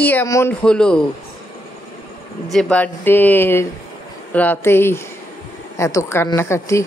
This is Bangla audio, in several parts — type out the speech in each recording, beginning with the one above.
কি এমন হলো যে বার্থডে রাতেই এত কান্নাকাটি?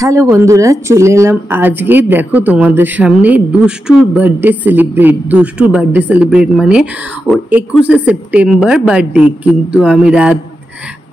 হ্যালো বন্ধুরা, চলে এলাম আজকে। দেখো তোমাদের সামনে দুষ্টুর বার্থডে সেলিব্রেট মানে ওর 21শে সেপ্টেম্বর বার্থডে, কিন্তু আমি রাত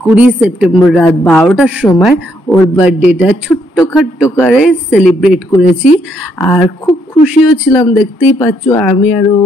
20 সেপ্টেম্বর রাত 12টার সময় ওর বার্থডেটা ছোট্টখাট্ট করে সেলিব্রেট করেছি। আর খুব খুশিও ছিলাম, দেখতেই পাচ্ছ। আমি আরও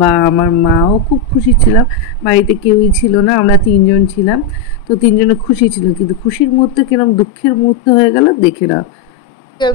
বা আমার মাও খুব খুশি ছিলাম। বাড়িতে কেউই ছিল না, আমরা 3 জন ছিলাম। তো 3 জনে খুশি ছিল, কিন্তু খুশির মুহূর্তে কিরম দুঃখের মুহূর্ত হয়ে গেল দেখে নাও।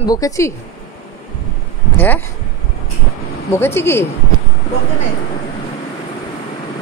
বকেছি? হ্যাঁ বকেছি, কি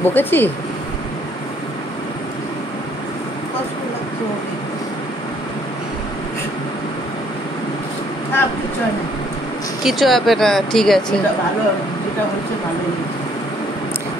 বকেছি? কিছু হবে না, ঠিক আছে।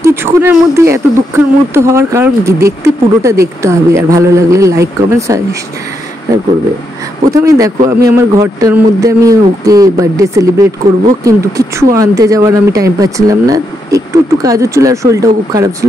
কিছুক্ষণের মধ্যে এত দুঃখের মুহূর্ত হওয়ার কারণ কি? দেখতে পুরোটা দেখতে হবে, আর ভালো লাগলে লাইক কমেন্ট শেয়ার করবে। প্রথমেই দেখো, আমি আমার ঘরটার মধ্যে আমি ওকে বার্থডে সেলিব্রেট করব, কিন্তু কিছু আনতে যাওয়ার আমি টাইম পাচ্ছিলাম না। একটু কাজ হচ্ছিল আর শরীরটাও খুব খারাপ ছিল।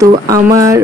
তো আমার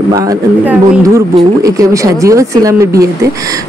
বন্ধুর বউ, একে আমি সাজিয়েছিলাম এর বিয়েতে,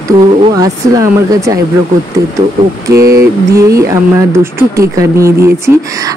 তো ও আসছিল আমার কাছে আইব্রো করতে। তো ওকে দিয়েই আমার দুষ্টু কেক আনিয়ে দিয়েছি।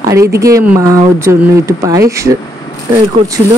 আর এদিকে মা ওর জন্য একটু পায়েস করছিল,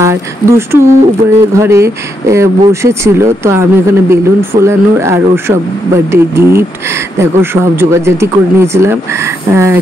আর দুষ্টু উপরের ঘরে বসেছিল। তো আমি ওখানে বেলুন ফোলানোর আর ওর সব বার্থডে গিফট দেখো সব জোগাড়জাটি করে নিয়েছিলাম।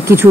কিছু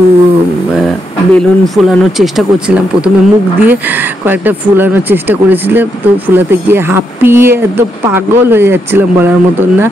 বেলুন ফোলানোর চেষ্টা করছিলাম, প্রথমে মুখ দিয়ে কয়েকটা ফোলানোর চেষ্টা করেছিলাম। তো ফোলাতে গিয়ে হাঁপিয়ে একদম পাগল হয়ে যাচ্ছিলাম, বলার মতন না।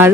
আর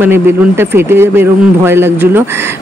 মানে বেলুনটা ফেটে যাবে এরকম ভয় লাগছিলো।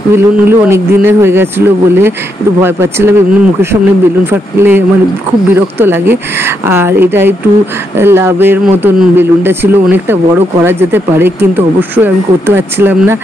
বেলুনগুলো অনেক দিনের হয়ে গেছিলো বলে একটু ভয় পাচ্ছিলাম। এমনি মুখের সামনে বেলুন ফাটলে মানে খুব বিরক্ত লাগে। আর এটা একটু লাভের মতন বেলুনটা ছিল, অনেকটা বড় করা যেতে পারে, কিন্তু অবশ্যই আমি করতে পারছিলাম না।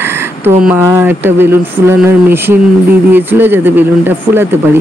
তো মা একটা বেলুন ফুলানোর মেশিন দিয়ে দিয়েছিল যাতে বেলুনটা ফুলাতে পারি।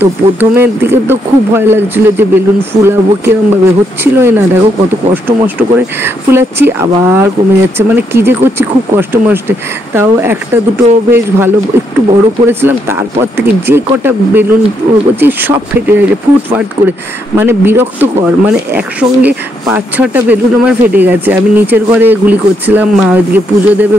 তো প্রথমের দিকে তো খুব ভয় লাগছিল যে বেলুন ফুলাবো কিরমভাবে, হচ্ছিলই না। দেখো কত কষ্ট মষ্ট করে ফুলাচ্ছি, আবার কমে যাচ্ছে, মানে কি যে করছি খুব কষ্ট মষ্টে। তাও একটা দুটো বেশ ভালো একটু বড় করেছিলাম, তারপর থেকে যে কটা বেলুন করছি সব ফেটে যাচ্ছে ফুটফাট করে, মানে বিরক্তকর। মানে একসঙ্গে 5-6টা বেলুন আমার ফেটে গেছে। আমি নিচের ঘরে গুলি করছিলাম, মা ওইদিকে পুজো দেবে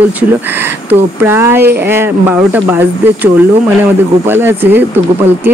বলছিল। তো প্রায় 12টা বাজতে চললো, মানে আমাদের গোপাল আছে, তো গোপালকে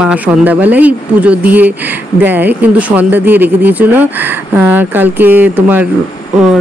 মা সন্ধ্যাবেলাই পুজো দিয়ে দেয়, কিন্তু সন্ধ্যা দিয়ে রেখে দিয়েছিল। কালকে তোমার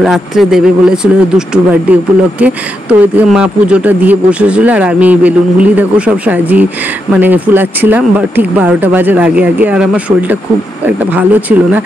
রাত্রে দেবে বলেছিল দুষ্টুর বার্থডে উপলক্ষে। তো ওইদিকে মা পুজোটা দিয়ে বসেছিল, আর আমি বেলুনগুলি দেখো সব সাজিয়ে মানে ফুলাচ্ছিলাম ঠিক 12টা বাজার আগে আগে। আর আমার শরীরটা খুব একটা ভালো ছিল না,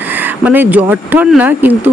মানে জ্বর ঠর না, কিন্তু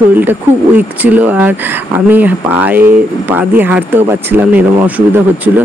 শরীরটা খুব উইক ছিল। আর আমি পা দিয়ে হাঁটতেও পারছিলাম না, এরকম অসুবিধা হচ্ছিলো।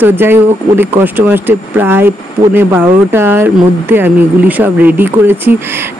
তো যাই হোক, অনেক কষ্ট মষ্টে প্রায় 11:15টার মধ্যে আমি এগুলি সব রেডি করেছি।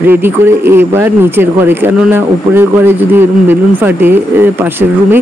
রেডি করে এবার নিচের ঘরে, কেননা উপরের ঘরে যদি এরকম বেলুন ফাটে পাশের রুমে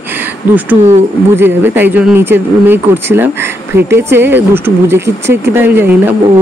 দুষ্টু বুঝে যাবে, তাই জন্য নিচের রুমেই করছিলাম। ফেটেছে, দুষ্টু বুঝে কিচ্ছে কিনা আমি জানি না। ও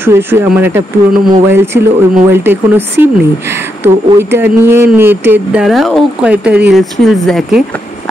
শুয়ে শুয়ে, আমার একটা পুরনো মোবাইল ছিল, ওই মোবাইলটায় কোনো সিম নেই, তো ওইটা নিয়ে নেটের দ্বারা ও কয়েকটা রিলস ফিলস দেখে।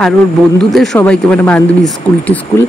আর ওর বন্ধুদের সবাইকে, মানে বান্ধবী স্কুল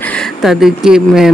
তাদেরকে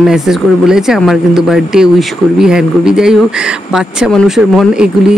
মেসেজ করে বলেছে আমার কিন্তু বার্থডে উইশ করবি, হ্যান্ড করবি। যাই হোক, বাচ্চা মানুষের মন এগুলি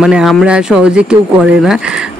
মানে আমরা সহজে কেউ করে না।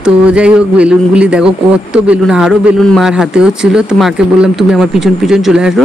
তো যাই হোক, বেলুনগুলি দেখো কত বেলুন, আরও বেলুন মার হাতেও ছিল। তো মাকে বললাম তুমি আমার পিছন চলে আসো।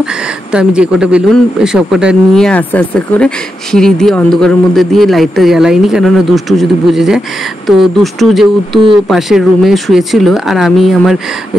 তো আমি যে কটা বেলুন সব কটা নিয়ে আস্তে আস্তে করে সিঁড়ি দিয়ে অন্ধকারের মধ্যে দিয়ে, লাইটটা জ্বালাইনি কেননা দুষ্টু যদি বুঝে যায়। তো দুষ্টু যেহেতু পাশের রুমে শুয়েছিল, আর আমি আমার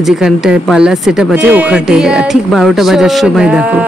যেখানটায় পার্লার সেটা বাজে ওখানটায় ঠিক 12টা বাজার সময় দেখো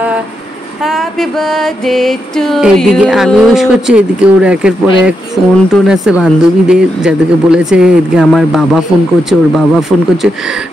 এইদিকে আমি উইশ করছি, এদিকে ওর একের পর এক ফোন টোন আছে বান্ধবীদের যাদেরকে বলেছে। এদিকে আমার বাবা ফোন করছে, ওর বাবা ফোন করছে,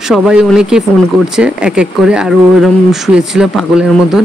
সবাই অনেকেই ফোন করছে এক এক করে। আর ও এরম শুয়েছিল পাগলের মতন।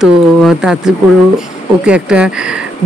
তো তাড়াতাড়ি করে ওকে একটা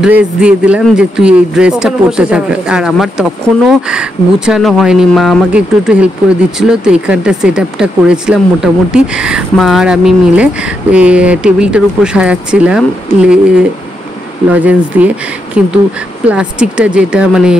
ড্রেস দিয়ে দিলাম যে তুই এই ড্রেসটা পরতে থাক। আর আমার তখনও গুছানো হয়নি, মা আমাকে একটু হেল্প করে দিচ্ছিলো। তো এখানটা সেট আপটা করেছিলাম মোটামুটি মা আর আমি মিলে। টেবিলটার উপর সাজাচ্ছিলাম লজেন্স দিয়ে, কিন্তু প্লাস্টিকটা যেটা মানে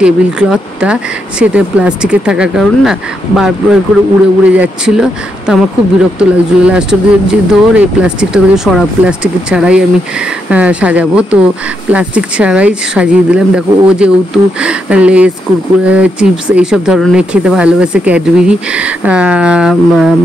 টেবিল ক্লথটা সেটা প্লাস্টিকের থাকার কারণে না বারবার করে উড়ে উড়ে যাচ্ছিলো। তো আমার খুব বিরক্ত লাগছিলো। লাস্ট অব্দি যে ধর এই প্লাস্টিকটা সরাব, প্লাস্টিকের ছাড়াই আমি সাজাবো। তো প্লাস্টিক ছাড়াই সাজিয়ে দিলাম। দেখো ও যেহেতু লেস, কুরকুরে, চিপস এইসব ধরনের খেতে ভালোবাসে, ক্যাডবেরি,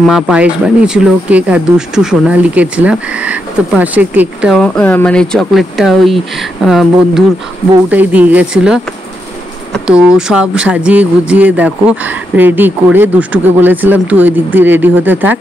মা পায়েস বানিয়েছিল, কেক আর দুষ্টু সোনা লিখেছিলাম। তো পাশে কেকটাও মানে চকলেটটা ওই বন্ধুর বউটাই দিয়ে গেছিলো। তো সব সাজিয়ে গুজিয়ে দেখো রেডি করে দুষ্টুকে বলেছিলাম তুই ওই দিক দিয়ে রেডি হতে থাক।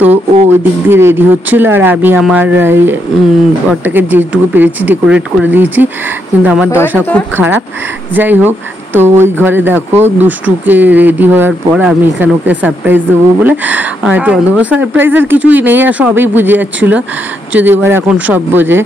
তো ও ওই দিক দিয়ে রেডি হচ্ছিল আর আমি আমার ঘরটাকে যেটুকু পেরেছি ডেকোরেট করে দিয়েছি, কিন্তু আমার দশা খুব খারাপ। যাই হোক, তো ওই ঘরে দেখো দুষ্টুকে রেডি হওয়ার পর আমি এখানে ওকে সারপ্রাইজ দেবো বলে তো সারপ্রাইজের কিছুই নেই, আর সবই বুঝে যাচ্ছিলো, যদি এবার এখন সব বোঝে।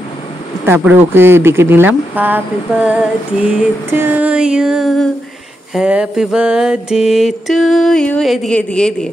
তারপরে ওকে ডেকে নিলাম। Happy birthday to you, happy birthday to you, এদিকে এদিকে এদিকে,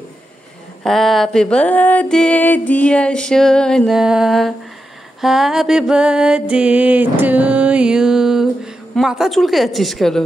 হ্যাপি বার্থডে ডিয়ার সোনা, হ্যাপি বার্থডে টু ইউ। মাথা চুলকে যাচ্ছিস কেন?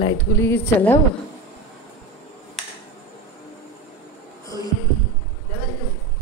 লাইটগুলি চালাও।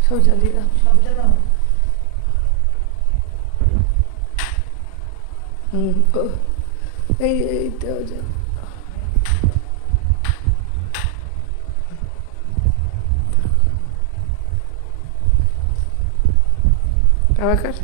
সব জ্বালিয়ে দাও, সব জ্বালাও। এইটা আবার কার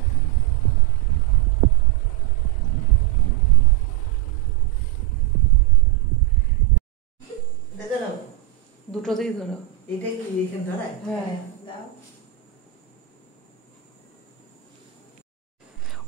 দুটোতেই ধরো। এটাই কি এখানে ধরায়? হ্যাঁ দাও।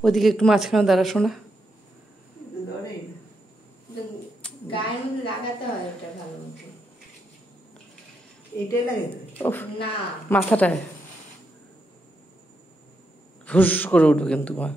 ওদিকে একটু মাঝখানে দাঁড়া শোনা। গায়ের মধ্যে লাগাতে হয় ওটা ভালো মতো। এটাই লাগে না মাথাটায় হুস করে উঠবে কিন্তু। মা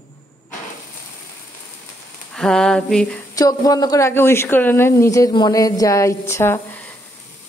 হ্যাপি, চোখ বন্ধ করে আগে উইশ করে নেন, নিজের মনে যা ইচ্ছা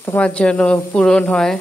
তোমার জন্য পূরণ হয়।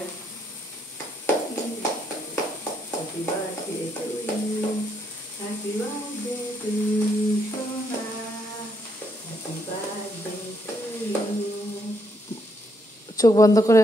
চোখ বন্ধ করে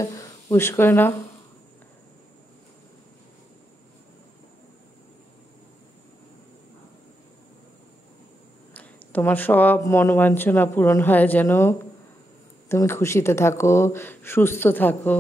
উইশ করে নাও। তোমার সব মনোবাঞ্ছনা পূরণ হয় যেন, তুমি খুশিতে থাকো, সুস্থ থাকো।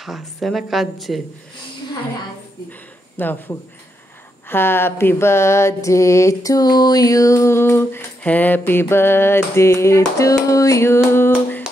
হাসছে না কাঁদছে? না ফু। Happy birthday to you, happy birthday to you,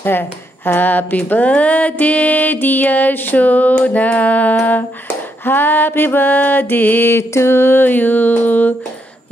হ্যাঁ, হ্যাপি বার্থডে ডিয়ার সোনা, happy birthday to you,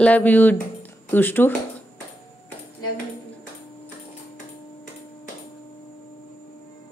love you দুষ্টু।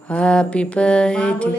Happy birthday.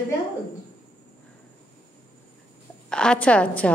আচ্ছা আচ্ছা,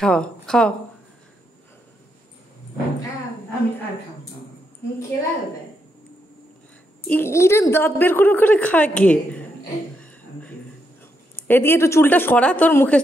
খাও খাও। আমি আর খাও ইরেন দাঁত বের করে করে খায় কে? এদিকে একটু চুলটা সরা তোর মুখে।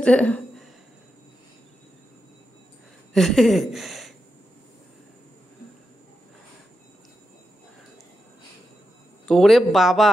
ওরে বাবা,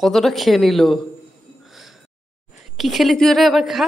কতটা খেয়ে নিল। কি খেলি তুই? ওরা এবার খা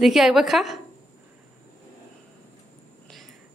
দেখি, একবার খা।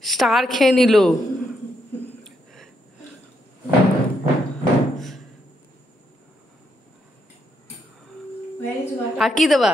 স্টার খেয়ে নিল। আর কি দেবা?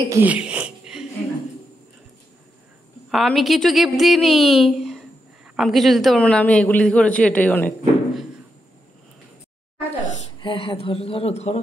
এ কি? আমি কিছু গিফট দিইনি, আমি কিছু দিতে পারবো না, আমি এগুলি করেছি, এটাই অনেক। হ্যাঁ হ্যাঁ, ধরো ধরো ধরো।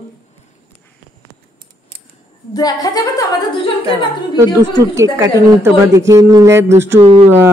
দেখা যাবে তো আমাদের দুজনকে না, তুমি তো দুষ্টুর কেক কাটিং তোমরা দেখে নিলে। দুষ্টু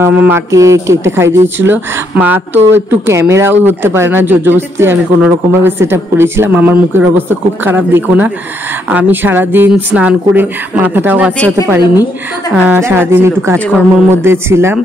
আমার মাকে কেকটা খাই দিয়েছিল। মা তো একটু ক্যামেরাও ধরতে পারে না, জোর জবরদস্তি আমি কোনো রকম ভাবে সেট আপ করেছিলাম। আমার মুখের অবস্থা খুব খারাপ, দেখো না। আমি সারাদিন স্নান করে মাথাটাও আঁচড়াতে পারিনি, সারাদিন একটু কাজকর্মের মধ্যে ছিলাম।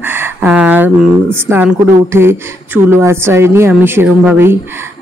স্নান করে উঠে চুলও আঁচড়াইনি আমি সেরকম ভাবেই।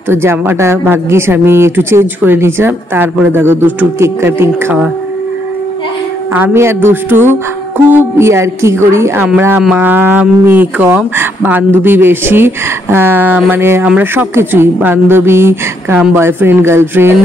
তো জামাটা ভাগ্যিস আমি একটু চেঞ্জ করে নিয়েছিলাম। তারপরে দেখো দুষ্টুর কেক কাটিং খাওয়া। আমি আর দুষ্টু খুব ইয়ার্কি করি আমরা, মা মেয়ে কম, বান্ধবী বেশি। মানে আমরা সব কিছুই, বান্ধবী কাম বয়ফ্রেন্ড গার্লফ্রেন্ড,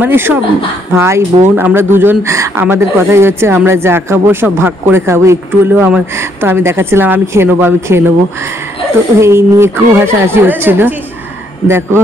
মানে সব ভাই বোন আমরা দুজন। আমাদের কথাই হচ্ছে আমরা যা খাবো সব ভাগ করে খাবো, একটু হলেও আমার। তো আমি দেখাচ্ছিলাম আমি খেয়ে নেবো, আমি খেয়ে নেবো। তো এই নিয়ে খুব হাসাহাসি হচ্ছিল। দেখো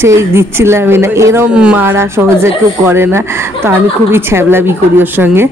সেই দিচ্ছিলাম আমি না, এরম মারা সহজে কেউ করে না। তো আমি খুবই ছ্যাবলামি করি ওর সঙ্গে,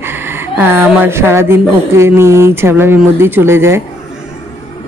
আমার সারাদিন ওকে নিয়ে ছ্যাবলামির মধ্যেই চলে যায়।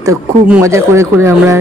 তো খুব মজা করে করে আমরা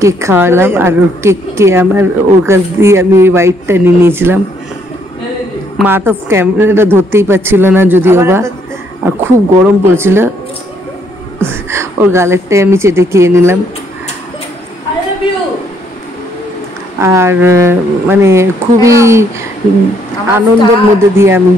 কেক খাওয়ালাম। আর ওর কেককে আমার ওর কাছ দিয়ে আমি বাইটটা নিয়ে নিয়েছিলাম। মা তো ক্যামেরাটা ধরতেই পারছিল না যদিও বা, আর খুব গরম পড়েছিল। ওর গালেরটাই আমি চেটে খেয়ে নিলাম। আর মানে খুবই আনন্দের মধ্যে দিয়ে আমি,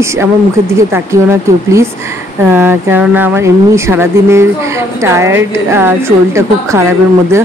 ইস আমার মুখের দিকে তাকিও না কেউ প্লিজ, কেননা আমার এমনি সারাদিনের টায়ার্ড আর শরীরটা খুব খারাপের মধ্যে।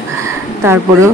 তারপরেও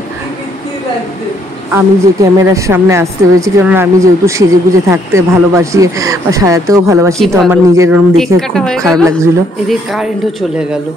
আমি যে ক্যামেরার সামনে আসতে হয়েছে, কেননা আমি যেহেতু সেজে গুজে থাকতে ভালোবাসি বা সাজাতেও ভালোবাসি, তো আমার নিজের ওরম দেখে খুব খারাপ লাগছিল। এদিকে কারেন্টও চলে গেল,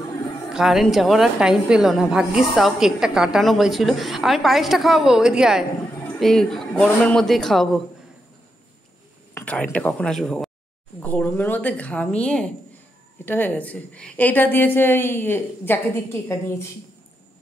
কারেন্ট যাওয়ার আর টাইম পেলো না। ভাগ্যিস তাও কেকটা কাটানো হয়েছিল। আমি পায়েসটা খাওয়াবো, এদিকে আয়, এই গরমের মধ্যেই খাওয়াবো। কারেন্টটা কখন আসবে ভগবান, গরমের মধ্যে ঘামিয়ে এটা হয়ে গেছে। এইটা দিয়েছে এই যাকে দিয়ে কেক আনিয়েছি,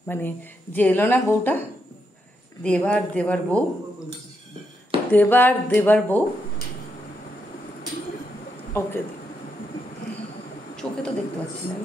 মানে যে এলো না বউটা, দেবার বউ, দেবার বউ। ওকে চোখে তো দেখতে পাচ্ছি না।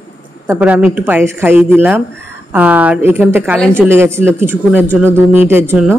তারপরে আমি একটু পায়েস খাইয়ে দিলাম। আর এখানটা কারেন্ট চলে গেছিল কিছুক্ষণের জন্য, 2 মিনিটের জন্য।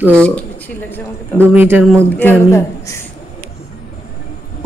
তো 2 মিনিটের মধ্যে আমি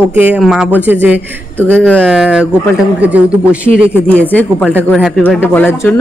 ওকে, মা বলছে যে তোকে গোপাল ঠাকুরকে যেহেতু বসিয়ে রেখে দিয়েছে, গোপাল ঠাকুর হ্যাপি বার্থডে বলার জন্য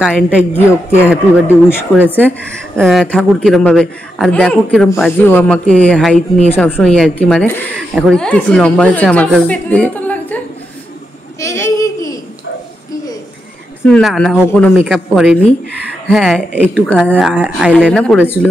কারেন্টটা গিয়ে ওকে হ্যাপি বার্থডে উইশ করেছে ঠাকুর কিরমভাবে। আর দেখো কিরম পাজি, ও আমাকে হাইট নিয়ে সবসময় আর কি, মানে এখন একটু একটু লম্বা হয়েছে আমার কাছ দিয়ে। না না, ও কোনো মেকআপ করেনি। হ্যাঁ একটু আইলাইনার পড়েছিল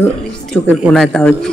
চোখের কোনায়, তাও একটু,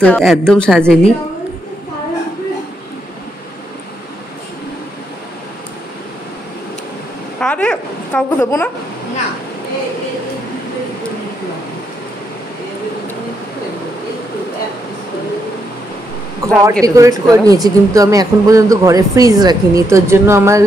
তো একদম সাজেনি। আরে কাউকে দেবো না। ঘর ডেকোরেট করে নিয়েছি, কিন্তু আমি এখন পর্যন্ত ঘরে ফ্রিজ রাখিনি। তোর জন্য আমার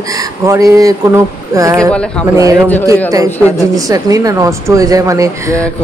ঘরে কোনো মানে এরকম কেক টাইপের জিনিস রাখলি না, নষ্ট হয়ে যায় মানে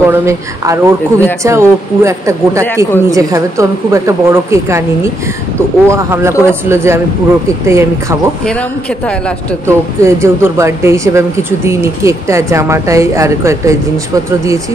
গরমে। আর ওর খুব ইচ্ছা, ও পুরো একটা গোটা কেক নিজে খাবে। তো আমি খুব একটা বড় কেক আনিনি। তো ও হামলা করেছিল যে আমি পুরো কেকটাই আমি খাবো, এরম খেতে হয় লাস্টে। তো যেহেতু তোর বার্থডে হিসেবে আমি কিছু দিইনি, কেকটা জামাটাই আর কয়েকটা জিনিসপত্র দিয়েছি।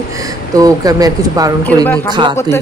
তো ওকে আমি আর কিছু বারণ করিনি, খা তুই,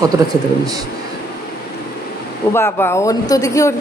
কতটা খেতে পারিস। ও বাবা, ওর তো দেখি ওর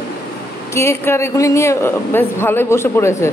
কেক আর এগুলি নিয়ে বেশ ভালোই বসে পড়েছে।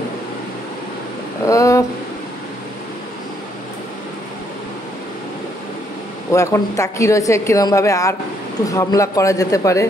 ও এখন তাকিয়ে রয়েছে কিরম ভাবে আর একটু হামলা করা যেতে পারে।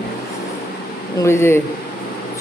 ওই যে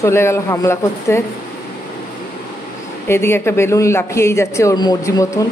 চলে গেল হামলা করতে। এদিকে একটা বেলুন লাফিয়েই যাচ্ছে ওর মর্জি মতন।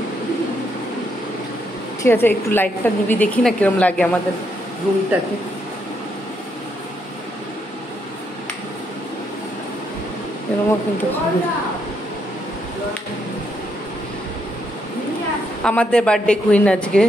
ঠিক আছে, একটু লাইটটা নিবি, দেখি না কিরম লাগে আমাদের রুমটাকে। এরকম কিন্তু আমাদের বার্থডে কুইন আজকে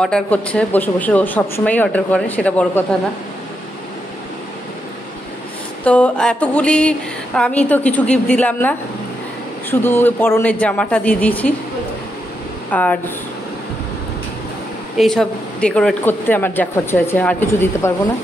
অর্ডার করছে বসে বসে। ও সবসময়ই অর্ডার করে, সেটা বড় কথা না। তো এতগুলি আমি তো কিছু গিফট দিলাম না, শুধু পরনের জামাটা দিয়ে দিয়েছি। আর এইসব ডেকোরেট করতে আমার যা খরচা হয়েছে, আর কিছু দিতে পারবো না।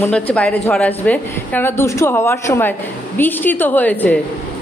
মনে হচ্ছে বাইরে ঝড় আসবে, কেননা দুষ্টু হওয়ার সময় বৃষ্টি তো হয়েছে।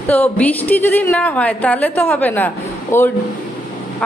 তো বৃষ্টি যদি না হয় তাহলে তো হবে না। ওর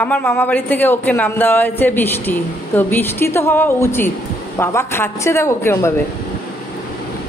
আমার মামা বাড়ি থেকে ওকে নাম দেওয়া হয়েছে বৃষ্টি। তো বৃষ্টি তো হওয়া উচিত। বাবা খাচ্ছে দেখো কিরমভাবে,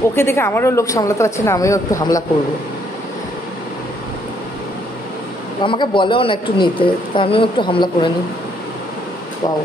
ওকে দেখে আমারও লোক সামলাতে পারছে না, আমিও একটু হামলা করবো। আমাকে বলেও না একটু নিতে, তা আমিও একটু হামলা করে নিই। Wow,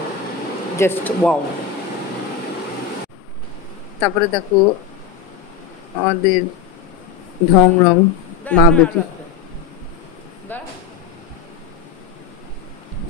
just wow. তারপরে দেখো আমাদের ঢং রং মা বেটি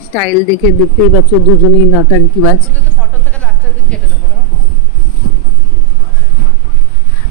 স্টাইল দেখে দেখতেই পাচ্ছ দুজনেই নটাঙ্কিবাজ।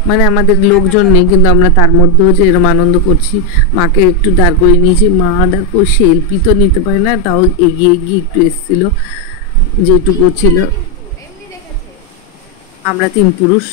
মানে আমাদের লোকজন নেই কিন্তু আমরা তার মধ্যেও যে এরকম আনন্দ করছি। মাকে একটু দাঁড় করে নিয়েছি, মা দেখো সেলফি তো নিতে পারে না, তাও এগিয়ে এগিয়ে একটু এসেছিল যেটুকু ছিল। আমরা 3 পুরুষ,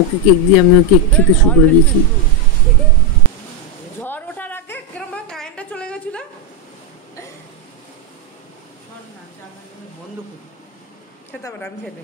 ওকে কেক দিয়ে আমিও কেক খেতে শুরু করে দিয়েছি। ঝড় ওঠার আগে কিরকম ভাবে কারেন্টটা চলে গেছিল। বন্ধ করি, খেতে হবে না, আমি খেতে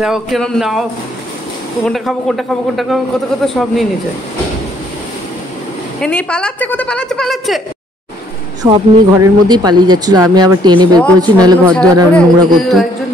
দেখো কিরম নাও, কোনটা খাবো কোনটা খাবো কোনটা খাবো, কত কত সব নিয়ে নিচে এ নিয়ে পালাচ্ছে, কোথায় পালাচ্ছে পালাচ্ছে, সব নিয়ে ঘরের মধ্যেই পালিয়ে যাচ্ছিল। আমি আবার টেনে বের করেছি, নাহলে ঘর দ্বার আর নোংরা করতো। একজন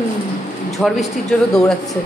ঝড় বৃষ্টির জন্য দৌড়াচ্ছে।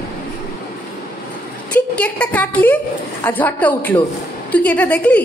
ঠিক কেকটা কাটলি আর ঝড়টা উঠলো, তুই কি এটা দেখলি?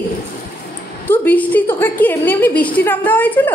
তুই বৃষ্টি, তোকে কি এমনি এমনি বৃষ্টি নাম দেওয়া হয়েছিল?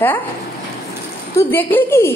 হ্যাঁ, তুই দেখলি কি?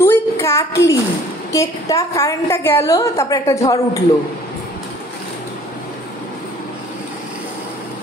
তুই কাটলি কেকটা, কারেন্টটা গেল, তারপরে একটা ঝড় উঠলো।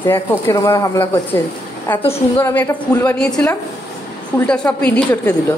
দেখো কিরকম হামলা করছে। এত সুন্দর আমি একটা ফুল বানিয়েছিলাম, ফুলটা সব পিন্ডি চটকে দিল।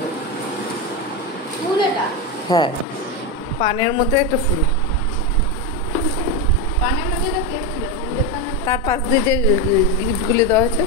হ্যাঁ, পানের মধ্যে একটা ফুল, তার পাশ দিয়ে যে গিফটগুলি দেওয়া হয়েছে।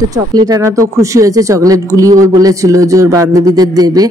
তো চকলেট আনা তো খুশি হয়েছে, চকলেটগুলি ওর বলেছিল যে ওর বান্ধবীদের দেবে,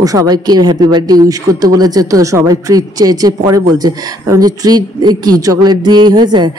ও সবাইকে হ্যাপি বার্থডে উইশ করতে বলেছে। তো সবাই ট্রিট চেয়েছে, পরে বলছে কারণ যে ট্রিট কি চকলেট দিয়েই হয়ে যায়।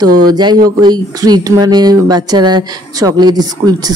তো যাই হোক, ওই ট্রিট মানে বাচ্চারা চকলেট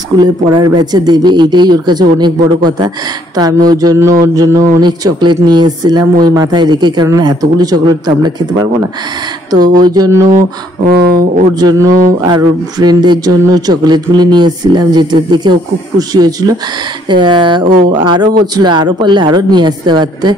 স্কুলে পড়ার ব্যাচে দেবে, এইটাই ওর কাছে অনেক বড় কথা। তো আমি ওর জন্য অনেক চকলেট নিয়ে এসেছিলাম ওই মাথায় রেখে, কারণ এতগুলি চকলেট তো আমরা খেতে পারবো না। তো ওই জন্য ওর জন্য আর ওর ফ্রেন্ডের জন্য চকলেটগুলি নিয়ে এসেছিলাম, যেটা দেখে ও খুব খুশি হয়েছিল। ও আরও বলছিল আরও পারলে আরও নিয়ে আসতে পারতে,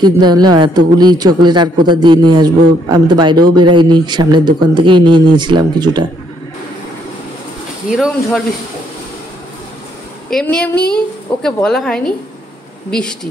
কিন্তু এতগুলি চকলেট আর কোথা দিয়ে নিয়ে আসবো। আমি তো বাইরেও বেরাইনি, সামনের দোকান থেকেই নিয়ে নিয়েছিলাম কিছুটা। এরকম ঝড় বৃষ্টি এমনি এমনি ওকে বলা হয়নি বৃষ্টি,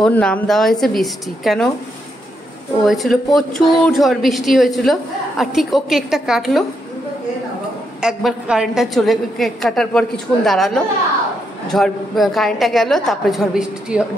ওর নাম দেওয়া হয়েছে বৃষ্টি। কেন? ও হয়েছিল প্রচুর ঝড় বৃষ্টি হয়েছিল, আর ঠিক ও কেকটা কাটলো, একবার কারেন্টটা চলে, কেক কাটার পর কিছুক্ষণ দাঁড়ালো, ঝড় কারেন্টটা গেল, তারপরে ঝড়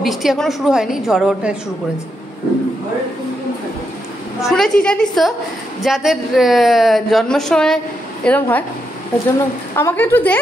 বৃষ্টি এখনো শুরু হয়নি, ঝড় ওঠা শুরু করেছে। শুনেছি জানিস তো, যাদের জন্মের সময় এরম হয়, তার জন্য আমাকে একটু দে।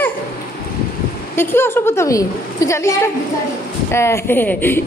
এ কি অসভ্যতামি, তুই জানিস না?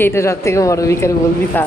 এটা সব থেকে বড় ভিখারি বলবি তা,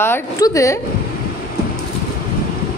আর একটু দে,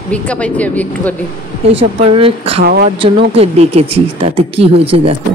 ভিক্ষা পাইছি আমি একটুখানি। এইসব পরে খাওয়ার জন্য ওকে ডেকেছি, তাতে কি হয়েছে দেখো।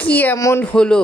কি এমন হলো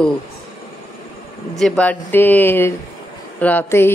যে বার্থডে রাতেই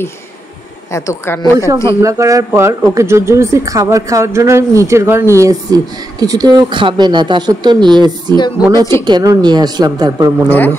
এত ওইসব হামলা করার পর ওকে জোর জবরদস্তি খাবার খাওয়ার জন্য নিচের ঘরে নিয়ে এসেছি, কিছু তো খাবে না, তা সত্ত্বেও নিয়ে এসেছি। মনে হচ্ছে কেন নিয়ে আসলাম, তারপর মনে হলো।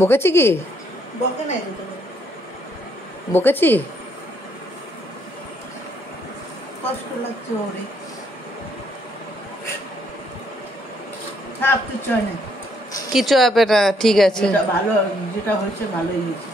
বকেছি কি? বকেছি, কষ্ট লাগছে ওরে। কিছু হবে না, ঠিক আছে। ভালো, যেটা হয়েছে ভালোই হয়েছে।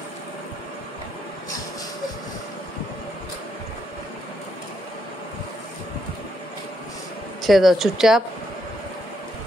ছেড়ে দাও, চুপচাপ,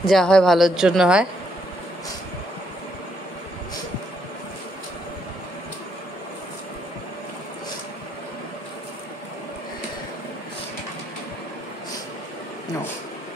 যা হয় ভালোর জন্য হয়।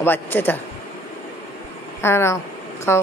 বাচ্চাটা, হ্যাঁ নাও খাও।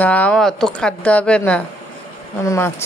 না অত খাদ্য হবে না, মাছ।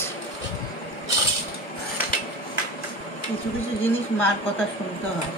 কিছু কিছু জিনিস মার কথা শুনতে হয়,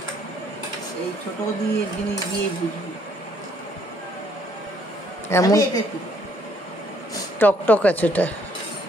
এই ছোট দিয়ে জিনিস দিয়ে বুঝবি। এমন এটা কি টক টক আছে এটা।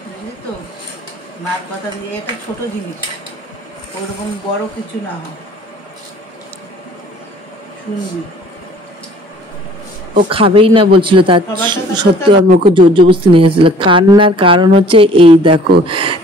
বুঝলি তো, মার কথা দিয়ে এটা ছোট জিনিস, ওরকম বড় কিছু না হয়, শুনবি। ও খাবেই না বলছিল, তার সত্ত্বেও আমি ওকে জোর জবরদস্তি নিয়ে এসেছিলাম। কান্নার কারণ হচ্ছে এই দেখো,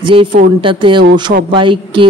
যে ফোনটাতে ও সবাইকে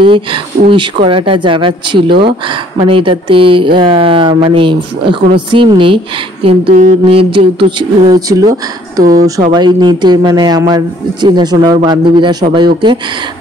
উইশ করাটা জানাচ্ছিল, মানে এটাতে মানে কোনো সিম নেই, কিন্তু নেট যেহেতু রয়েছিল, তো সবাই নেটে মানে আমার চেনাশোনা ওর বান্ধবীরা সবাই ওকে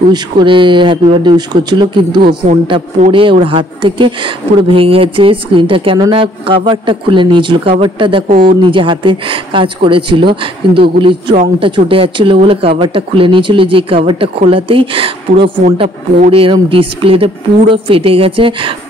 উইশ করে হ্যাপি বার্থডে উইশ করছিল, কিন্তু ও ফোনটা পড়ে ওর হাত থেকে পুরো ভেঙে গেছে স্ক্রিনটা, কেননা কাভারটা খুলে নিয়েছিল। কাভারটা দেখো ও নিজে হাতে কাজ করেছিল, কিন্তু ওগুলি রংটা চটে যাচ্ছিল বলে কাভারটা খুলে নিয়েছিল। যে কাভারটা খোলাতেই পুরো ফোনটা পড়ে এরকম ডিসপ্লেটা পুরো ফেটে গেছে,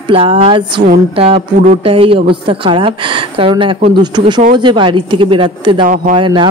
প্লাস ফোনটা পুরোটাই অবস্থা খারাপ। কারণ এখন দুষ্টুকে সহজে বাড়ির থেকে বেরাতে দেওয়া হয় না,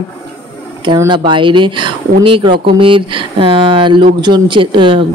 কেননা বাইরে অনেক রকমের লোকজন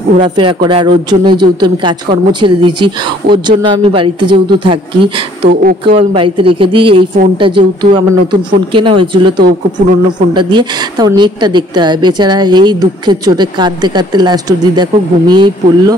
ঘোরাফেরা করে, আর ওর জন্য যেহেতু আমি কাজকর্ম ছেড়ে দিয়েছি, ওর জন্য আমি বাড়িতে যেহেতু থাকি, তো ওকেও আমি বাড়িতে রেখে দিই। এই ফোনটা যেহেতু আমার নতুন ফোন কেনা হয়েছিল, তো ওকে পুরনো ফোনটা দিয়ে তাও নেটটা দেখতে হয়। বেচারা এই দুঃখের চোটে কাঁদতে কাঁদতে লাস্ট অবধি দেখো ঘুমিয়েই পড়লো,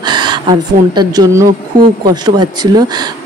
আর ফোনটার জন্য খুব কষ্ট পাচ্ছিল।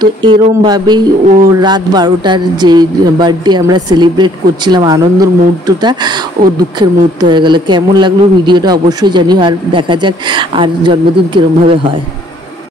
তো এরমভাবেই ও রাত 12টার যে বার্থডে আমরা সেলিব্রেট করছিলাম, আনন্দের মুহূর্তটা ও দুঃখের মুহূর্ত হয়ে গেল। কেমন লাগলো ভিডিওটা অবশ্যই জানিও, আর দেখা যাক আর জন্মদিন কিরমভাবে হয়।